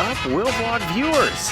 up, Willblog viewers?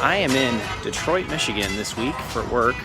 I am in Detroit, Michigan this week for work,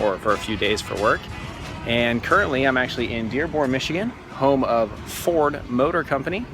or for a few days for work. And currently I'm actually in Dearborn, Michigan, home of Ford Motor Company.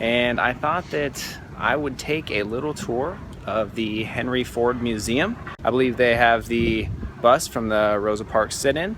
And I thought that I would take a little tour of the Henry Ford Museum. I believe they have the bust from the Rosa Parks sit-in.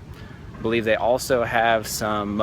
I believe they also have some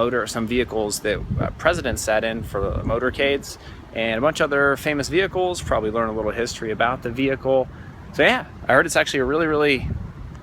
vehicles that presidents sat in for the motorcades, and a bunch of other famous vehicles. Probably learn a little history about the vehicle. So yeah, I heard it's actually a really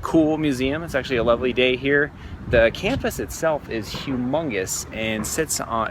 cool museum. It's actually a lovely day here. The campus itself is humongous and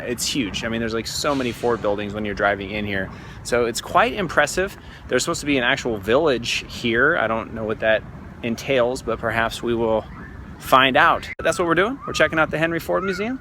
it's huge. I mean, there's like so many Ford buildings when you're driving in here. So it's quite impressive. There's supposed to be an actual village here. I don't know what that entails, but perhaps we will find out. That's what we're doing. We're checking out the Henry Ford Museum.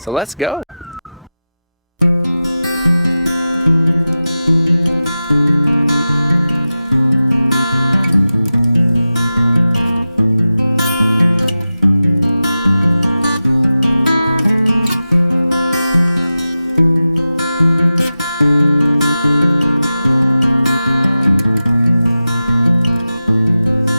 So let's go.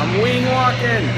I'm wing walking.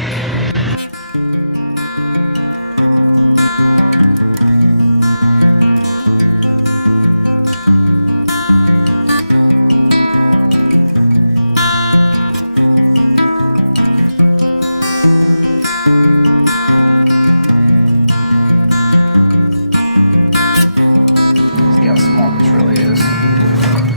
See how small this really is.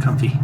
Comfy.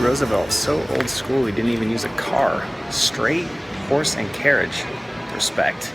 Roosevelt, so old school he didn't even use a car. Straight horse and carriage. Respect.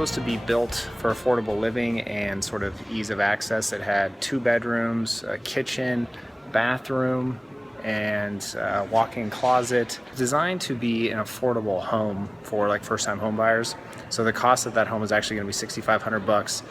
supposed to be built for affordable living and sort of ease of access. It had 2 bedrooms, a kitchen, bathroom, and a walk-in closet, designed to be an affordable home for like first-time home buyers. So the cost of that home is actually going to be $6,500,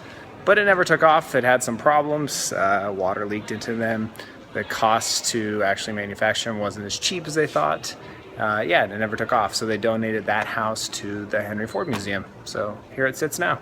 but it never took off. It had some problems. Water leaked into them. The cost to actually manufacture them wasn't as cheap as they thought. Yeah, it never took off. So they donated that house to the Henry Ford Museum. So here it sits now.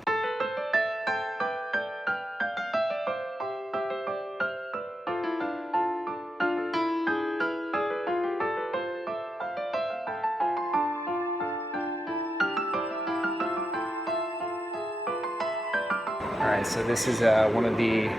All right, so this is one of the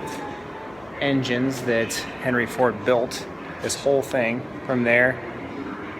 engines that Henry Ford built. This whole thing from there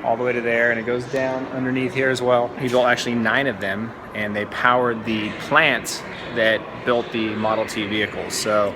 all the way to there, and it goes down underneath here as well. He built actually 9 of them, and they powered the plant that built the Model T vehicles. So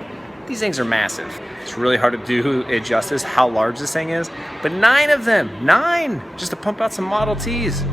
these things are massive. It's really hard to do it justice how large this thing is, but 9 of them, 9, just to pump out some Model Ts.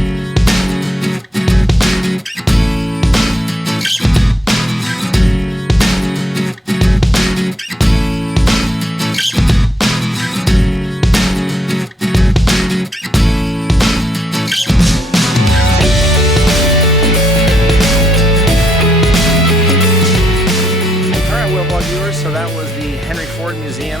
So that was the Henry Ford Museum.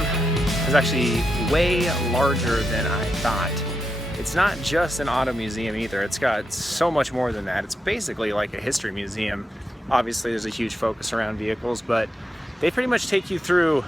It's actually way larger than I thought. It's not just an auto museum either. It's got so much more than that. It's basically like a history museum. Obviously there's a huge focus around vehicles, but they pretty much take you through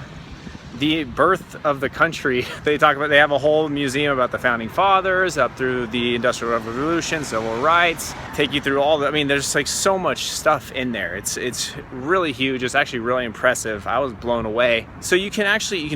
the birth of the country. They have a whole museum about the founding fathers, up through the Industrial Revolution, civil rights, take you through all the, I mean, there's like so much stuff in there. It's really huge. It's actually really impressive. I was blown away. So you can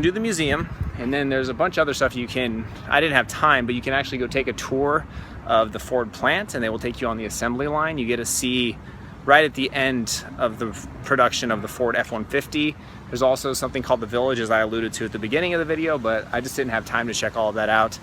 do the museum, and then there's a bunch of other stuff I didn't have time, but you can actually go take a tour of the Ford plant, and they will take you on the assembly line. You get to see right at the end of the production of the Ford F-150. There's also something called the Village, as I alluded to at the beginning of the video, but I just didn't have time to check all of that out.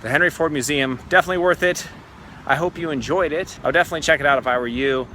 The Henry Ford Museum, definitely worth it. I hope you enjoyed it. I would definitely check it out if I were you.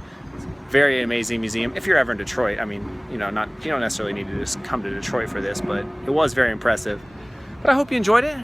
Very amazing museum. If you're ever in Detroit, I mean, you don't necessarily need to just come to Detroit for this, but it was very impressive. But I hope you enjoyed it.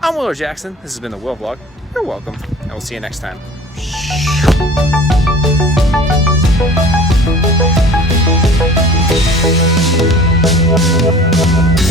I'm Willer Jackson. This has been the Will Vlog. You're welcome, and we'll see you next time. Thank you.